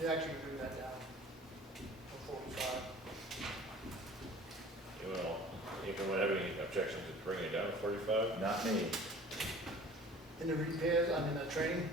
You actually can bring that down to 45. You know, anyone have any objections to bringing it down to 45? Not me. In the repairs, I mean, the training,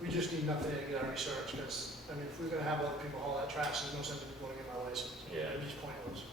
we just need enough there to get our research, because, I mean, if we're gonna have other people haul that trash, there's no sense in going to get my license. Yeah. It'd be pointless.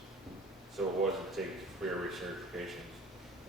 So what does it take for your recertifications?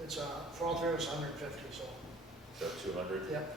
It's, for all three of us, 150, so, So 200? yep.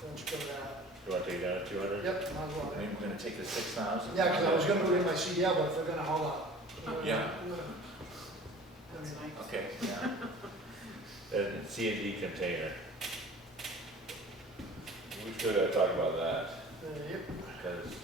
Don't you go to that? You wanna take it down to 200? Yep, might as well. I mean, we're gonna take the 6,000? Yeah, because I was gonna go get my CDL, but if they're gonna haul up. Yeah. That's nice. Okay, yeah. And C&D container. We still gotta talk about that, Yep. because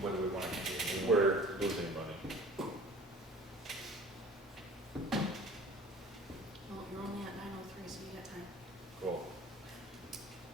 What do we want to do? we're losing money. Well, you're only at 9:03, so you got time. Cool.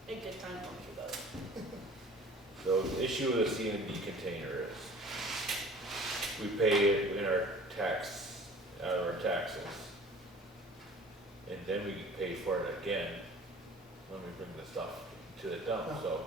A good time, don't you, though? So the issue with the C&D container is, we pay it in our tax, out of our taxes. And then we pay for it again when we bring the stuff to the dump, so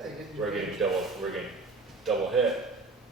Hey, we're getting double hit.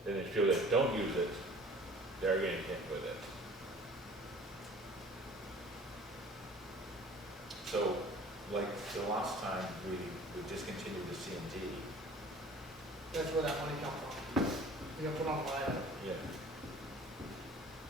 Then the people that don't use it, they're getting hit with it. So, like the last time, we discontinued the CMD. That's where that money comes from. You gotta put on a line, Yeah.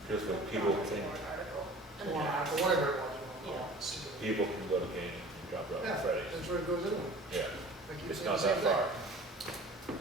Just when people can, Warrant article. And or then- whatever it was. You know, Yeah. stupid. people can go to Canaan and drop it off Yeah, at Freddy's. that's where it goes in. Yeah, I keep it's saying not the same that thing. far.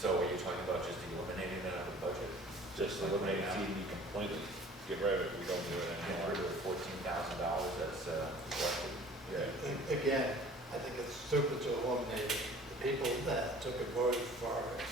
So are you talking about just eliminating that out of the budget? Just eliminate C&D completely, get rid of it, we don't do it Get rid anymore. of $14,000 that's collected. Yeah, Again, I think it's stupid to eliminate it. The people that took a vote for it,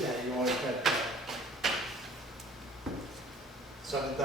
yeah, you only got $7,000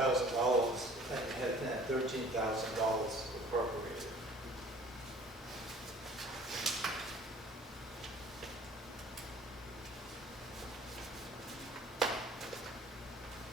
and you had that $13,000 appropriated.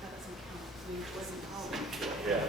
That doesn't count. We wasn't home. yeah,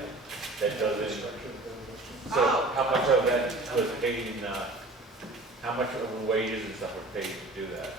that doesn't, so Oh. how much of that was paid in, how much of the wages and stuff were paid to do that?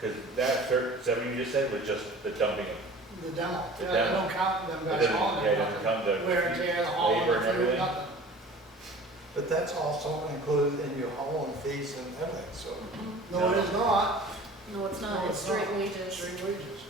Cause that seven you just said was just the dumping of, The demo. The Yeah, demo. they don't count them it guys doesn't, hauling yeah, it. it doesn't come to Wear and tear, the hauling, labor and the fuel, everything? nothing. But that's also included in your hauling fees and everything, so. No, it is not. No, it's No, not, it's it's straight not. wages, Straight wages.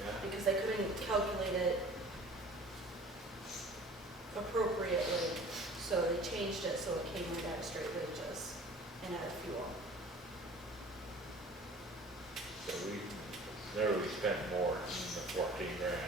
Yeah. because they couldn't calculate it appropriately, so they changed it so it came right out of straight wages and out of fuel. So we never really spent more than the 14 grand.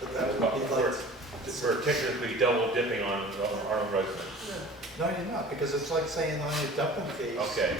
But that would But be we're, like, we're technically double dipping on our own residents. Yeah. no, you're not, because it's like saying on your dumping fees. Okay,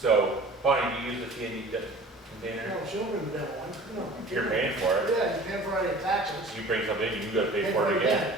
so, fine, you use the C&D container, No, she'll bring the demo one. No. you're paying for it, Yeah, you're paying for all your taxes. you bring something in, you gotta pay for it again.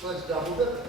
So that's double dipping.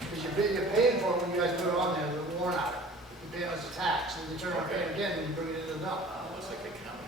Because you're paying for it when you guys put it on there, the warrant out. You pay it as a tax, and you turn around and pay it again, and you bring it into the dump. Almost like a county.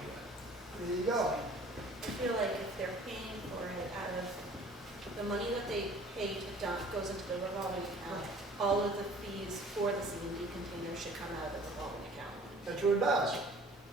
There you go. I feel like if they're paying for it out of, the money that they pay to dump goes into the revolving account. All of the fees for the C&D container should come out of the revolving account. That's what it does.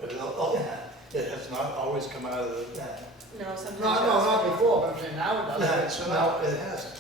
But it has not always come out of that. No, sometimes. No, not before, but I'm saying now it does. So No, it hasn't.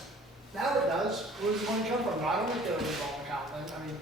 now it does. Where does the money come from? I don't make it a revolving account. I mean,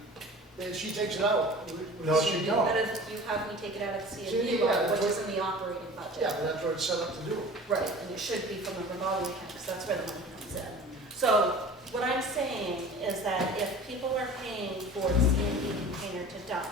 then she takes it out. No, she don't. That is, you have me take it out of the C&D, C&D, yeah, which that's is in the operating budget. Yeah, but that's what it's set up to do. Right, and it should be from the revolving account, because that's where the money comes in. So what I'm saying is that if people are paying for the C&D container to dump,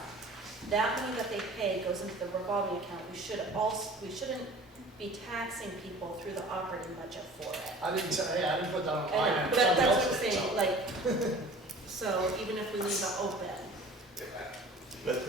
that money that they pay goes into the revolving account. We shouldn't be taxing people through the operating budget for it. I didn't say, hey, I didn't put that on I line. know, item. but Somebody that's else what I'm did, saying, so. like, so even if we leave it open, But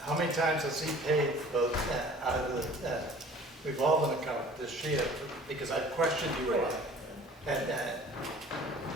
how many times has he paid for that out of the revolving account this year? Because I questioned you on it. And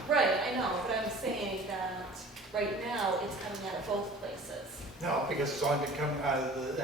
right, I know, but I'm saying that Right now, it's coming out of both places. No, because it's only been coming out of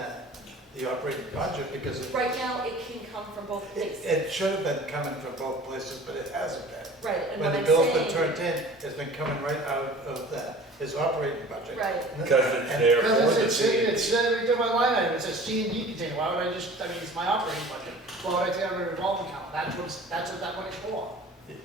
the operating budget, because Right now, it can come from both places. it should have been coming from both places, but it hasn't been. Right, and When what the I'm bill's been saying, turned in, it's been coming right out of his operating budget. right, Because it's there for Because the it's, C&D. it's right there by line item, it says C&D container, why would I just, I mean, it's my operating budget. Why would I take out a revolving account? That's what that money's for.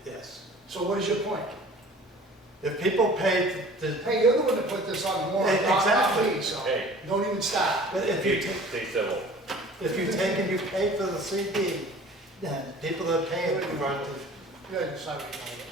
Yes. So what is your point? If people pay the, Hey, you're the one that put this on the warrant, not Exactly. me, so Hey. don't even start. but if you take, Stay civil. if you take and you pay for the CD, then people that are paying for it, You guys decide what you want to do.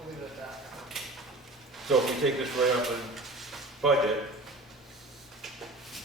I'll leave it at that. So if you take this right up in budget,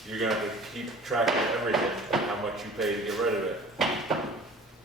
you're gonna have to keep track of everything, how much you pay to get rid of it.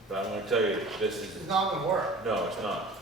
But I'm gonna tell you, this is, It's not gonna work. no, it's not.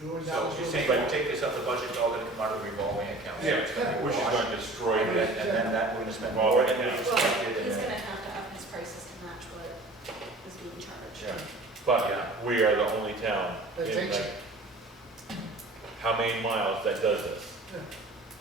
Doing that So was you're doing. saying you take this up the budget, it's all gonna come out of the revolving account? So Yeah, it's gonna be which is washed, gonna destroy And it. then that, we're gonna spend Well, more than yeah. we well, expected, and he's then. gonna have to up his prices to match what is being charged. Yeah. But Yeah. we are the only town That in takes like, how many miles that does this?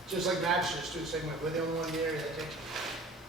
Just like Natchez, too, same way, we're the only one in the area that takes it.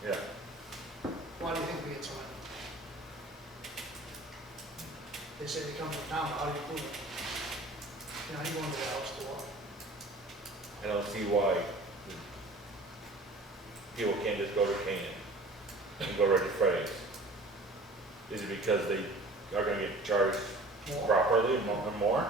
Yeah. Why do you think we get so many? They say they come from town, how do you prove it? You know, you go into the house to walk. I don't see why people can't just go to Canaan and go right to Freddy's. Is it because they are gonna get charged More? properly and more?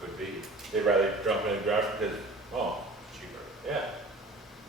Could be They'd rather jump in and grab it because, oh, cheaper. yeah,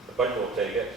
the budget will take it.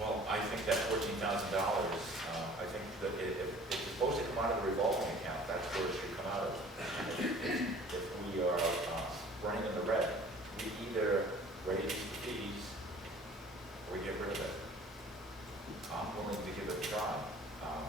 Well, I think that $14,000, I think that if it's supposed to come out of the revolving account, that's where it should come out of. If we are running in the red, we either raise the fees or get rid of it. I'm willing to give it a try,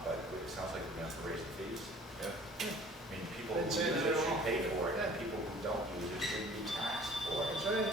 but it sounds like we're going to have to raise the fees. Yeah. I mean, people who Didn't use say that it at should all. pay for it, and Yeah. people who don't use it should be taxed for it. That's right.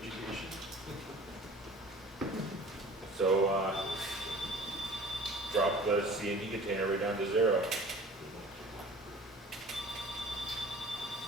Education. So, drop the C&D container right down to 0.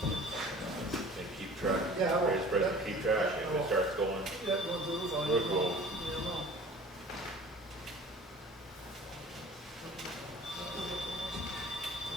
And keep track, Yeah, I will. raise price, keep track, if it starts going, Yeah, go to the roof on it. Roof will- You don't know.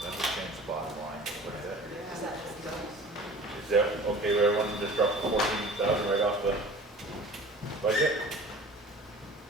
That'll change the bottom line, what is that? Is that just the is that okay with everyone to just drop the 14,000 right off the budget?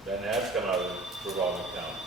Then that's coming out of the revolving account,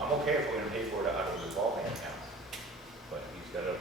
I'm okay if we're gonna pay for it out of the revolving account. but he's gotta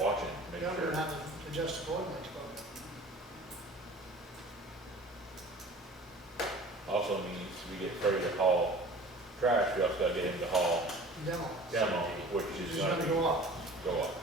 watch it, make You're sure. gonna have to adjust accordingly, but Also means we get ready to haul trash, we also gotta get him to haul demo. demo, which It's is just gonna gonna go up. go up.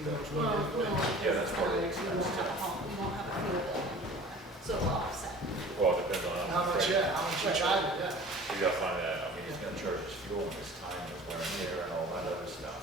Even though it's Well, really no, good. Yeah, that's part of the we won't have a home, we won't have a fuel bill anymore, so it'll offset. Well, it depends on How much, yeah, how much you charge it, yeah. We gotta find that out. I mean, he's gonna charge us fuel and his time and wear and tear and all that other stuff.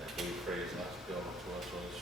That big phrase last bill to us was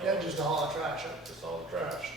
$400. Yeah, just to haul our trash, Just all the trash.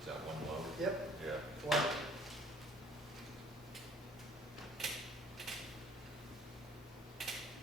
Is that one load? Yep. Yeah. Well,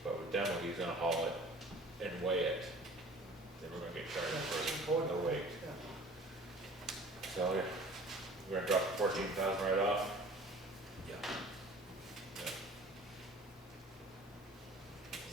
But with demo, he's gonna haul it and weigh it. Then we're gonna get charged that's for important. the weight. Yeah. So, yeah, we're gonna drop the 14,000 right off. Yeah. Yeah.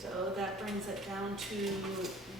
So that brings it down to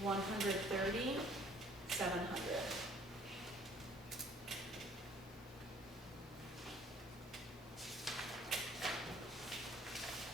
130,700.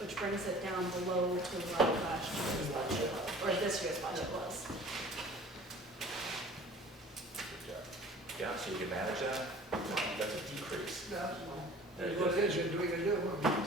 Which brings it down below to what last year's budget was, or this year's budget was. Good job. Yeah, so you can manage that? That's a decrease. Yeah, well, that's what it is, you do what you gotta do. I mean,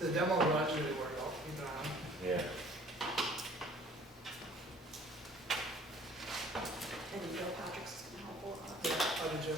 the demo garage really worked out, keep an eye on it. Yeah. And Bill Patrick's is gonna help a lot. Yeah, how did you?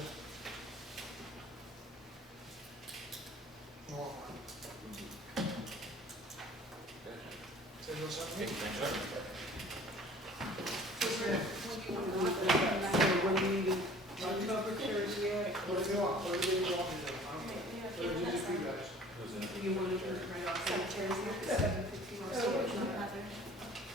Long one. Say a little something? Okay, thanks, sir. Yeah. When you talk about Thursday,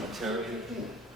cemetery.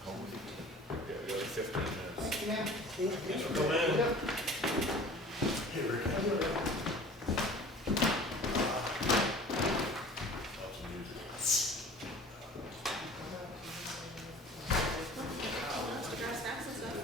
Yeah, we got 15 minutes. Thanks for coming in.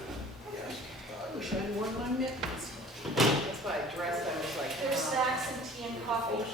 I wish I had worn my mittens. That's why I dressed, I was like. There's snacks and tea and coffee in the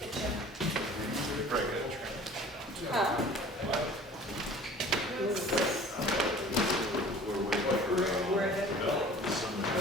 kitchen. Huh?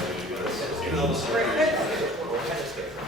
We're ahead. We're ahead of schedule.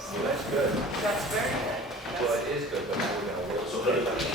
So that's good. That's very good. Well, it is good, but now we're gonna wait. So they're like, just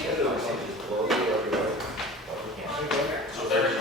close it everywhere. Oh, we can't. So there's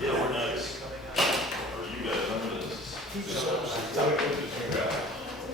Yeah, we're nice. Are you guys, I'm gonna.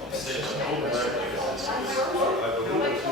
I'm saying, I'm over there, I believe it's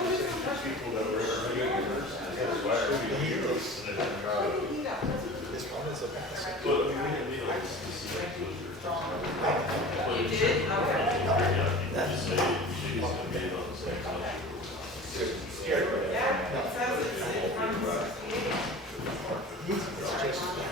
people that were. This one is a massive. But we really need to see You did? Okay. just say, she's gonna be on the same side.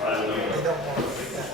I don't know. They don't want to do that.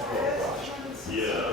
Yeah,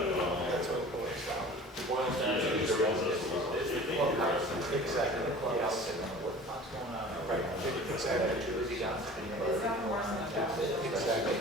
That's what it boils down to. Exactly. Yes. Exactly.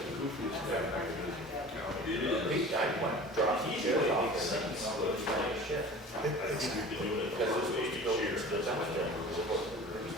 Because it's supposed to go into the cemetery, it's supposed to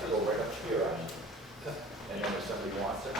go right up here, and then if somebody wants it.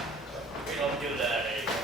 We don't do that anymore.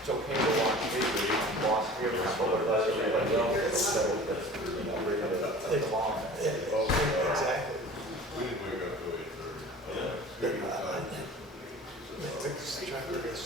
It's okay to walk here, but you can walk here, but what about everybody else? So that's, you know, we're gonna along. Exactly. We didn't wake up till 8:30. Let's try to do this.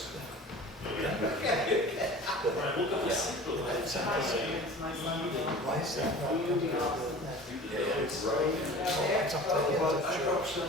Why is that not coming out of that? It's up to the end of church.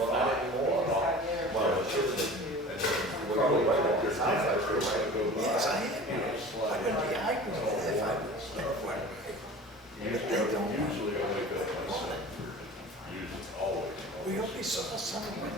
Not anymore. Well, it should have been. We're going right up this house, I feel like go by. Yes, I am. I wouldn't be arguing with it if I was right. They don't. Usually I wake up by 7:30. Usually, always. We only saw some of them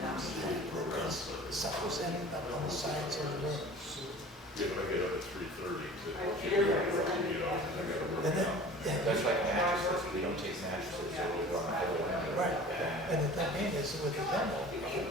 because stuff was ending up on the sides of the roads. Yeah, but I get up at 3:30 to, you know, I gotta work And then, out. yeah, That's like mattresses, we don't take mattresses, so we go on the whole end. right. And the thing is, with the demo, Too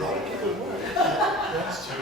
early to put. that's So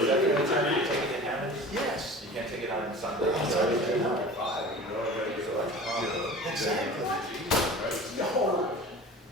is that the only time you take it in Hammond? yes, You can't take it out on Sunday? On Sunday, no. 5, you know, I gotta get it like, exactly. No.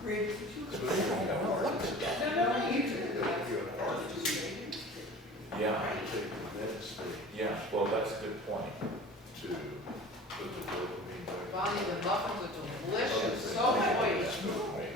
Read. But they don't want to look at that. yeah, yeah, well, that's a good point. To put the dopamine back. Bonnie, the muffins are delicious, so moist. Really moist.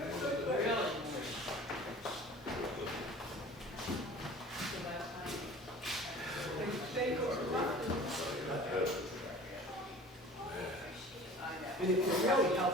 And if you're really healthy,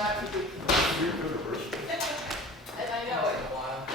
that would be, You're good at Bristol. and I know it.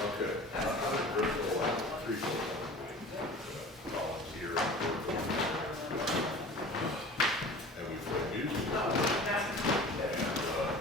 Okay. I'm in Bristol, 3 4 volunteer. And we play music. And, newspaper comes out,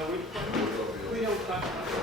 but we don't live. We don't talk about it.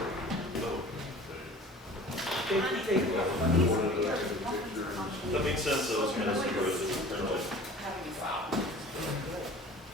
That makes sense, though, it's kind of secret, it's kind of like, kind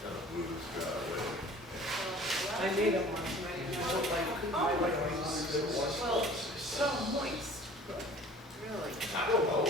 of blue sky way. I made them once, and I looked like, my wife was, well, so moist. Really? I don't know.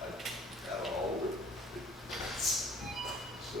I don't know. So, I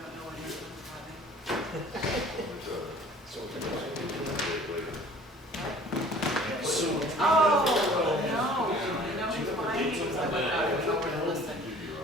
don't know what anyone's having. so we can later. Oh, no, you know, who's mine, because I went out and over to listen.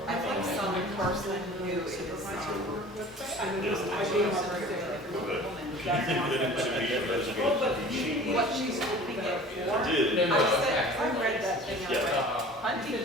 I think some person who is, I mean, I gave her a different woman. That's one thing. Well, but what she's looking at for, Did. I said, I read that thing, I went, Huntington,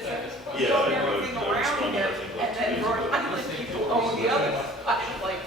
Yeah, throwing I everything was around wondering, here, I think, and then Rhode Island people own the other side, like,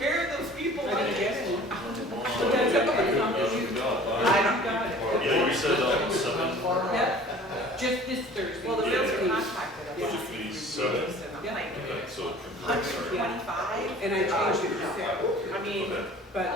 where are those people? I didn't get it. But that's okay, as long as you, I don't got it. Yeah, you said 7. Yeah, just this Thursday. Well, the realtor Yeah. contacted us. Would it be 7? Yeah. Okay, so it can be sorry. 125, and I changed it to 7. I mean, Okay. but,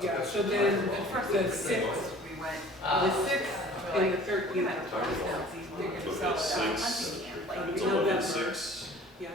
yeah, so then the 6th, we went, the 6th and the 13th. They're gonna sell it at 6, Huntington, it's like, 11/6, yeah,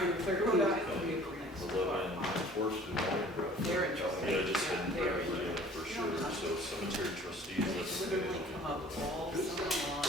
and the 13th. 11 Forest and Grafton. They're interested. Yeah, just in They're Grafton, interested. for sure, so cemetery trustees, And that's it's the literally come up all summer long.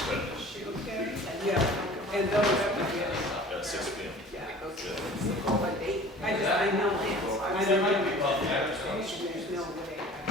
Okay, yeah, and those, at 6 p.m. yeah, it goes. Yeah. But they, I know, I don't know. There's no way.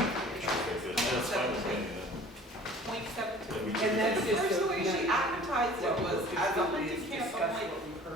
Okay, good. Yeah, that's fine with me, Point seven. Yeah, we And that's just. First, the way she advertised it was as a hunting camp, I'm like,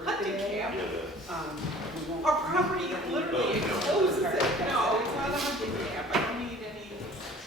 hunting camp? Yeah, the- Our property literally Oh, no. encloses it. No, it's not a hunting camp. I don't need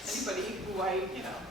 anybody who I,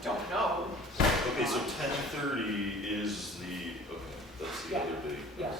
don't know. Okay, so 10:30 is the, okay, that's the Yeah. other date. Yeah.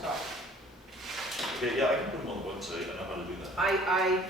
Okay, yeah, I can put them on the website, I know how to do that. I,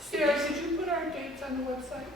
Sarah, did you put our dates on the website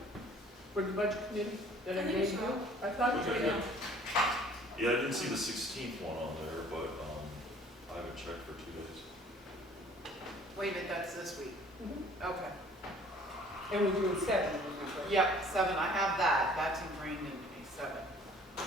for the budget committee that I I think gave so. you? I thought you Okay. did. Yeah, I didn't see the 16th one on there, but, I haven't checked for 2 days. Wait a minute, that's this week. Mhm. Okay. And we're doing 7, remember? Yep, 7, I have that. That's ingrained into me, 7.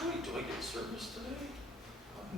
Wait, do I get service today?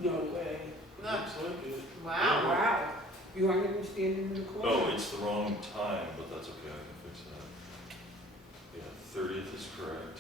No way. No. Looks like it. Wow. Wow. You aren't even standing in the corner? No, it's the wrong time, but that's okay, I can fix that. Yeah, 30th is correct.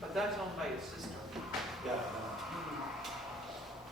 But that's owned by your sister. Yeah.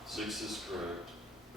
6th is correct.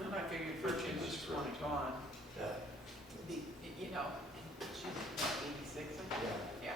And I figured 13th is she's one correct. gone. Yeah, She's what, 86 or something? yeah.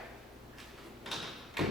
Yeah.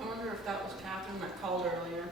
I wonder if that was Catherine that called earlier.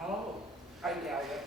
Oh, I doubt it.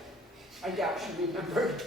I doubt she remembered.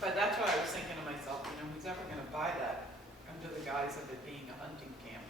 But that's what I was thinking to myself, who's ever gonna buy that under the guise of it being a hunting camp?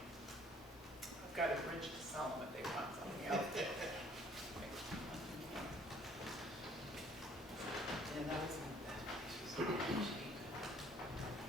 I've got a bridge to sell them if they want something else. Yeah, that was cheap.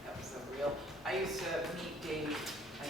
That was a real, I used to meet Dave, I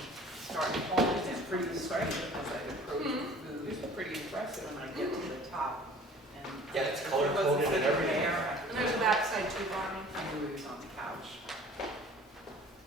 started hauling him pretty impressive as I approached the food. It's pretty impressive when I get to the top. And Yeah, it's there color-coded wasn't and such a everything. bear. And there's a backside too, Barney. I knew he was on the couch.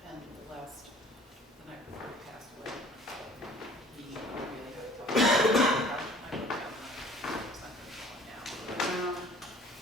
And the night before he passed away, he really had a tough time. I looked at him, there's something going now.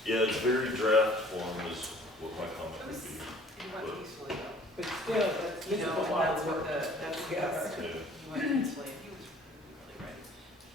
Yeah, it's very draft form is what my comment It would was, be. he went peacefully though. But still, that's, this is a And lot that's of what work. that's, together. Yeah. he went peacefully, he was really ready.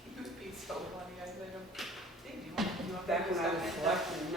He was being so funny, I said, Dave, do you want Back to do when I was something?" selected in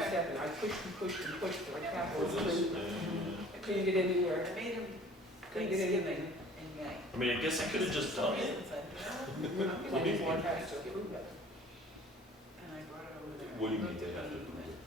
1997, I pushed and pushed and pushed for a capital For this, improvement. I couldn't get anywhere. I made him Couldn't get Thanksgiving anything. in May. I mean, I guess I could have just done it. And said, Planning board has to approve it. and I brought it over there. What do you mean they have to approve it?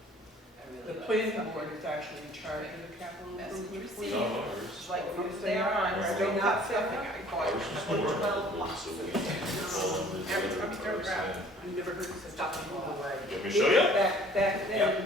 I really The liked planning it. board is actually in charge of the capital improvement. Message plan. received. No, ours. It's like, Yes, they are, Are they not stuffing, separate? I I was just wondering, 12 blocks. so we can fall under the Every other time you turn person. around, I never heard of stopping all the way. You want me to show you? Back then,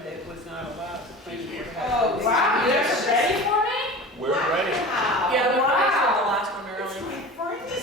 it was not allowed. The planning board had- Oh, wow, you guys are ready for me? We're ready. Yeah, they're Wow. finished with the last one early.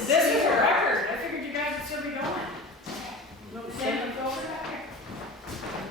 This is a record, I figured you guys would still be going. No, Sam, go over back here.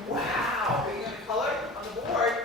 Wow, are you gonna color on the board?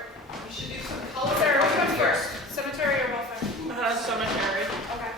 You should do some color. Sarah, which one's first, cemetery or welfare? Cemetery. Okay.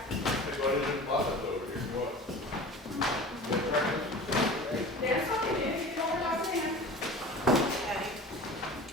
There's something in it, you don't have to hand.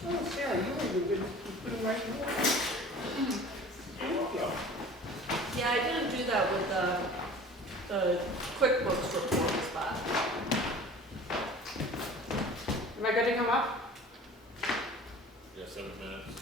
Oh, Sarah, you were good, you put them right in there. Yeah, I didn't do that with the QuickBooks reports, but. Am I good to come up? Yeah, 7 minutes.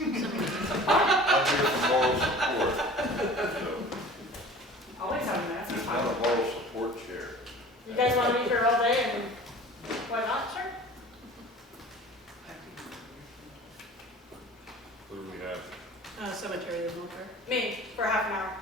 I'm here for moral support. So, Always have a mess. there's not a moral support chair. You guys want to be here all day and why not, sir? Who do we have? Cemetery and welfare. Me, for half an hour.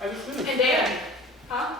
I was gonna. And Dan? Huh?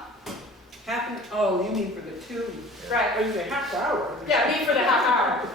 Oh, you mean for the two? Right. Oh, you say half hour? Yeah, me for the half hour. Do we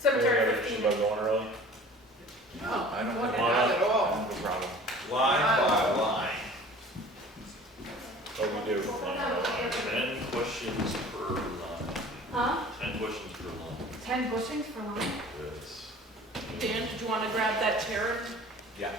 Cemetery have an 15 issue minutes. about going early? No, I don't Come think on not up. at all. No problem. Line by line. Oh, we do. 10 questions per line. Huh? 10 questions per line. 10 bushings for lunch? Yes. Dan, did you want to grab that chair? Yeah.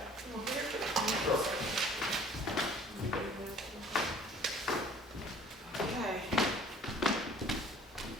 Okay.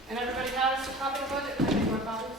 And everybody has a copy of the budget? Can I make more copies?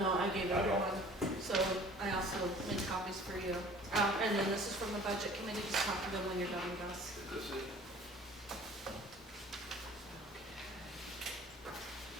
No, I gave everyone, so I also made copies for you. And then this is from the budget committee, just talk to them when you're done with us. Is this it?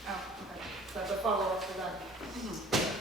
Oh, okay. That's a follow-up for that.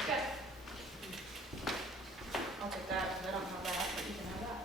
Okay. I'll take that, because I don't have that, but you can have that.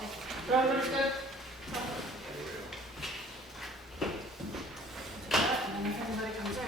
Thank you. Do everybody's good? Take that, and then if anybody comes in.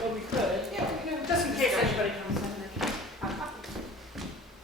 Well, we could. Yeah, we can, just in case anybody comes in, they can have copies.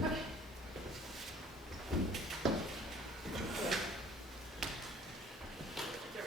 Okay. There we go.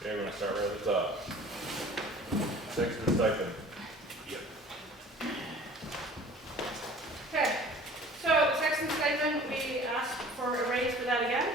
Okay, we're gonna start right at the top. Section stipend. Okay, so the Sexton stipend, we asked for a raise for that again,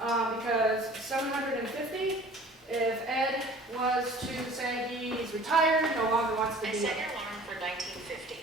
because 750, if Ed was to say he's retired, no longer wants to I be. set your alarm for 1950.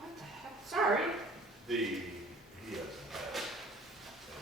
What the heck, sorry. He hasn't had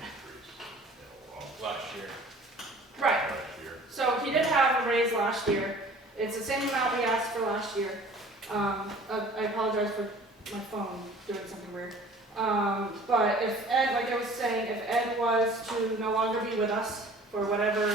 an increase in a long Last year. Right, last year. so he did have a raise last year, it's the same amount we asked for last year. I apologize for my phone doing something weird. But if Ed, like I was saying, if Ed was to no longer be with us for whatever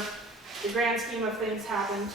the grand scheme of things happened,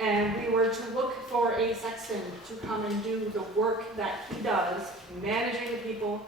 and we were to look for a sexton to come and do the work that he does, managing the people,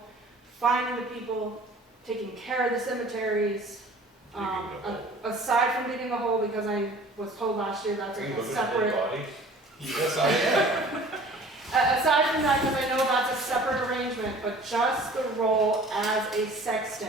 finding the people, taking care of the cemeteries, aside from digging the hole, because I was told last year that's Are you a looking at dead separate. bodies? Yes, I am. Aside from that, because I know that's a separate arrangement, but just the role as a sexton,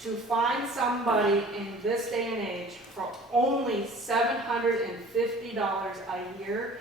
to find somebody in this day and age for only $750 a year,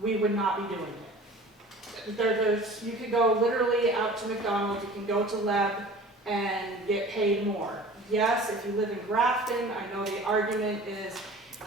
we would not be doing it. There's, you could go literally out to McDonald's, you can go to Leb and get paid more. Yes, if you live in Grafton, I know the argument is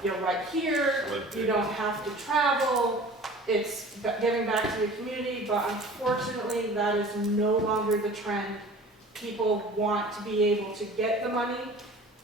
you're right here, you don't have to travel, it's giving back to your community, but unfortunately, that is no longer the trend. People want to be able to get the money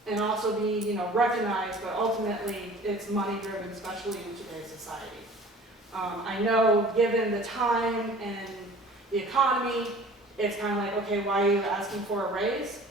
and also be, recognized, but ultimately, it's money driven, especially in today's society. I know, given the time and the economy, it's kind of like, okay, why are you asking for a raise?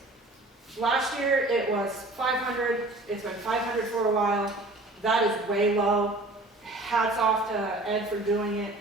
Last year, it was 500, it's been 500 for a while. That is way low. Hats off to Ed for doing it.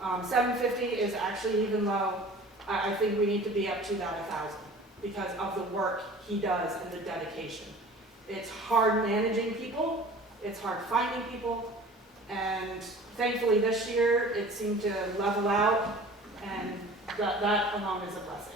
750 is actually even low. I think we need to be up to that 1,000 because of the work he does and the dedication. It's hard managing people, it's hard finding people, and thankfully this year it seemed to level out, and that alone is a blessing.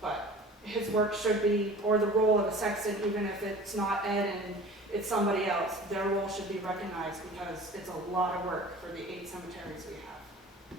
But his work should be, or the role of a sexton, even if it's not Ed and it's somebody else, their role should be recognized because it's a lot of work for the 8 cemeteries we have.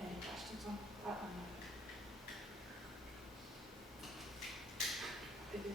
Any questions on that one? Steve,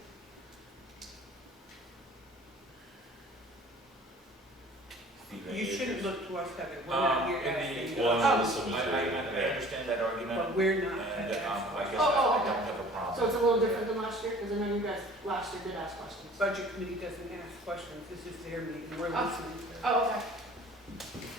You it's shouldn't just- look to us, Heather, we're not here in the- asking. Well, Oh. I understand that argument, But we're not. and I guess Oh, I okay. don't have a problem. So it's a little different than last year, because I know you guys last year did ask questions. Budget committee doesn't ask questions, this is their meeting, we're Oh. listening. Oh, okay.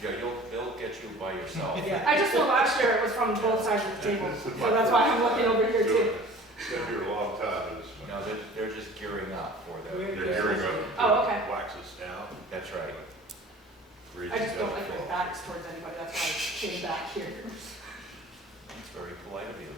Yeah, they'll get you by yourself. Yeah. I just know last year it was from both sides of the table, so that's why I'm looking over here too. Been here a long time, it's, No, they're just gearing up for We're- the. they're gearing up. Oh, okay. Waxes down. That's right. I just don't like my backs towards anybody, that's why I came back here. It's very polite of you.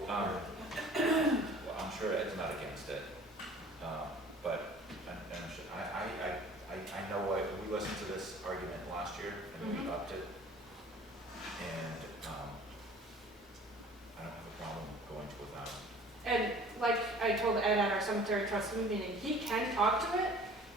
Well, I'm sure Ed's not against it, but I know we listened to this argument last year and we upped it, and I don't have a problem going to 1,000. And like I told Ed at our cemetery trustee meeting, he can talk to it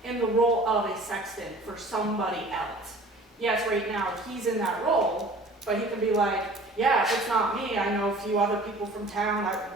in the role of a sexton for somebody else. Yes, right now he's in that role, but he can be like, yeah, if it's not me, I know a few other people from town that are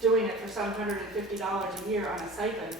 doing it for $750 a year on a stipend.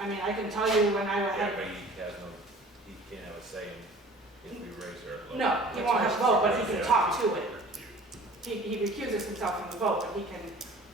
I mean, I can tell you when I Yeah, had, but he can't have a say in if we raise our. no, he won't have a vote, but he can talk to it. He recuses himself from the vote, but he can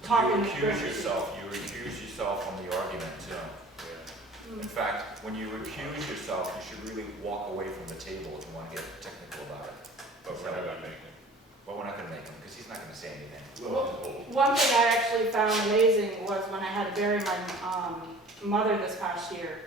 talk in the. You recuse yourself from the argument too. Mm. In fact, when you recuse yourself, you should really walk away from the table if you want to get technical about it. But we're not gonna make it. But we're not gonna make him, because he's not gonna say anything. One thing I actually found amazing was when I had to bury my mother this past year,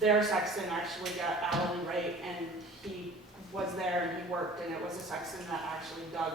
their sexton actually got hourly rate, and he was there and he worked, and it was a sexton that actually dug.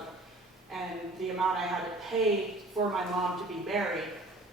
And the amount I had to pay for my mom to be buried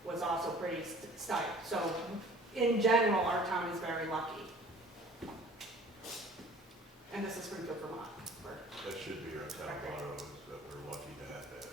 was also pretty steep. So in general, our town is very lucky. And this is Springfield, Vermont. That should be our town motto, is that we're lucky to have that.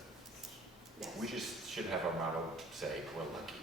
Yes. We just should have our motto say, we're lucky.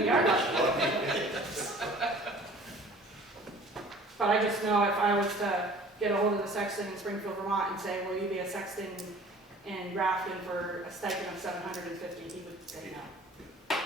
We are lucky. But I just know if I was to get a hold of the sexton in Springfield, Vermont and say, will you be a sexton in Grafton for a stipend of $750, he would say no.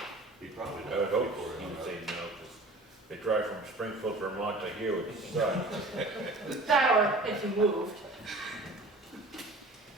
He probably I would does. hope he would say no, because they drive from Springfield, Vermont to here, which sucks. That or if he moved.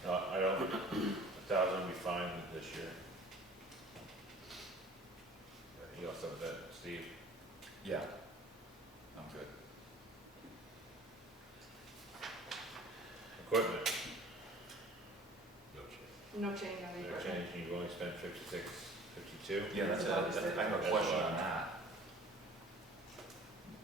I don't, 1,000 would be fine this year. You also have that, Steve. Yeah. I'm good. Equipment, No change. No change on the no equipment. change, you've only spent 56, 52. Yeah, I have a question on that.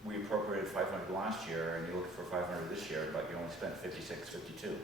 We appropriated 500 last year, and you're looking for 500 this year, but you only spent 56, 52.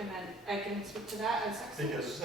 And then I can speak to that as sexton. Because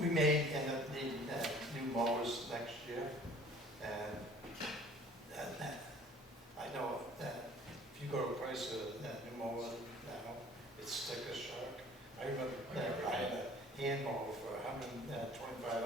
we may end up needing new mowers next year, and I know that if you go to price of that new mower now, it's sticker shock. I remember buying a hand mower for $125.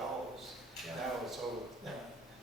Yeah. Now it's over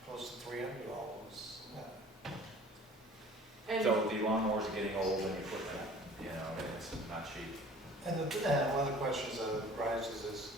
close to $300. And So the lawnmowers are getting old and the equipment, it's not cheap. And one of the questions that arises is,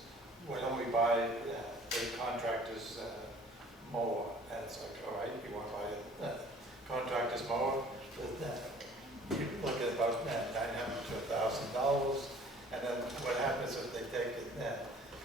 why don't we buy a contractor's mower? And it's like, all right, you want to buy a contractor's mower, but you look at about $900 to $1,000, and then what happens if they take it,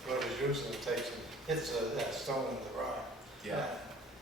whoever's using it takes it, hits a stone in the rock.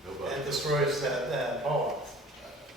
Nobody. And destroys that mower.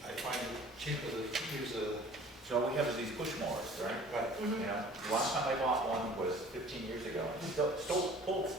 I find it cheaper to use a, So all we have is these push mowers, right? right, Mhm. The last time I bought one was 15 years ago. Still pulled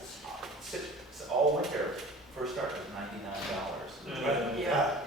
all winter for first start was $99. Right, Yeah.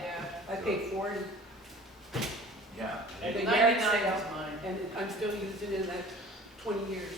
I paid 40, Yeah. and the yard 99 sale, is mine. and I'm still using it in that 20 years.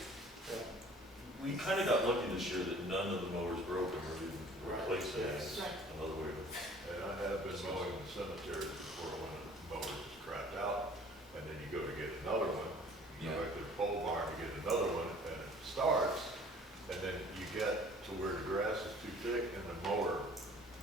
We kind of got lucky this year that none of the mowers broke and we're even replacing it. Yes. Right. Another way to, and I have been mowing the cemeteries before when the mowers is crapped out, and then you go to get another one, you go Yeah. back to the pole barn to get another one, and it starts, and then you get to where the grass is too thick, and the mower,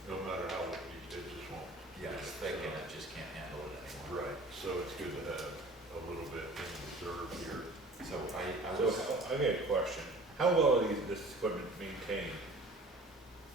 no matter how, it just won't. Yeah, it's thick and it just can't handle it anymore. Right, so it's good to have a little bit in reserve here. So I So was, I got a question. How well are this equipment maintained?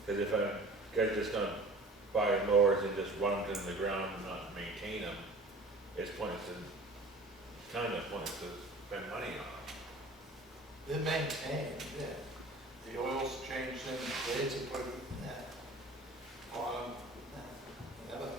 Because if a guy's just gonna buy mowers and just run them into the ground and not maintain them, it's pointless to, kind of pointless to spend money on them. They're maintained, yeah. The oil's changed in, blades are put, on, whatever.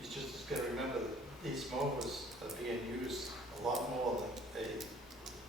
You just gotta remember that these mowers are being used a lot more than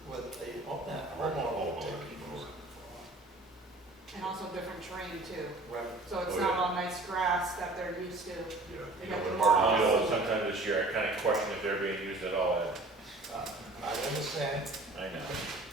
what a homeowner would take to use it And also different terrain too. for. Right. So it's Oh, not yeah. all nice grass that they're used to. Yeah. They you got know, the but our marls. You know, deal- sometimes this year I kind of question if they're being used at all. I understand. I know,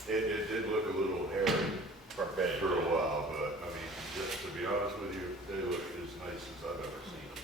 It did look a little hairy for a bit. for a while, but I mean, just to be honest with you, they look as nice as I've ever seen them.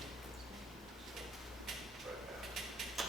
Right now.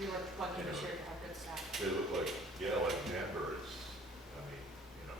We were lucky this year to have good staff. They look like, yeah, like Danbury's. I mean, you know,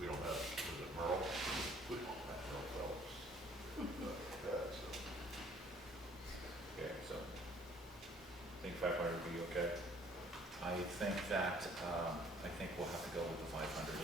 we don't have, was it Merle? We don't have Merle Phelps. Like that, so. Okay, so, I think 500 would be okay. I think that, I think we'll have to go with the 500.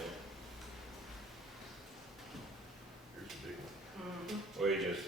Here's a big one. Mhm. Wages,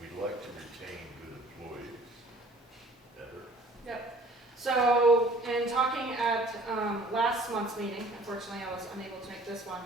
We'd like to retain good employees. Ever. So, in talking at last month's meeting, unfortunately I was unable to make this one,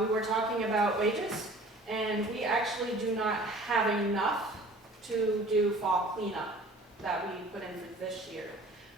we were talking about wages, and we actually do not have enough to do fall cleanup that we put in for this year.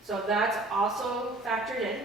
So that's also factored in,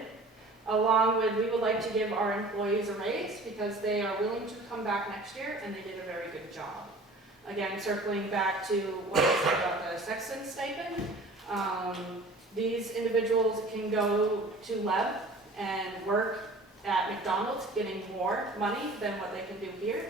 along with we would like to give our employees a raise because they are willing to come back next year and they did a very good job. Again, circling back to what I said about the sexton stipend, these individuals can go to Leb and work at McDonald's, getting more money than what they can do here.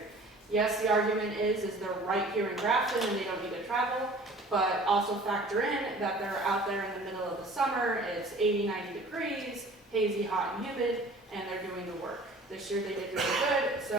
Yes, the argument is they're right here in Grafton and they don't need to travel, but also factor in that they're out there in the middle of the summer, it's 80, 90 degrees, hazy, hot, and humid, and they're doing the work. This year they did really good, so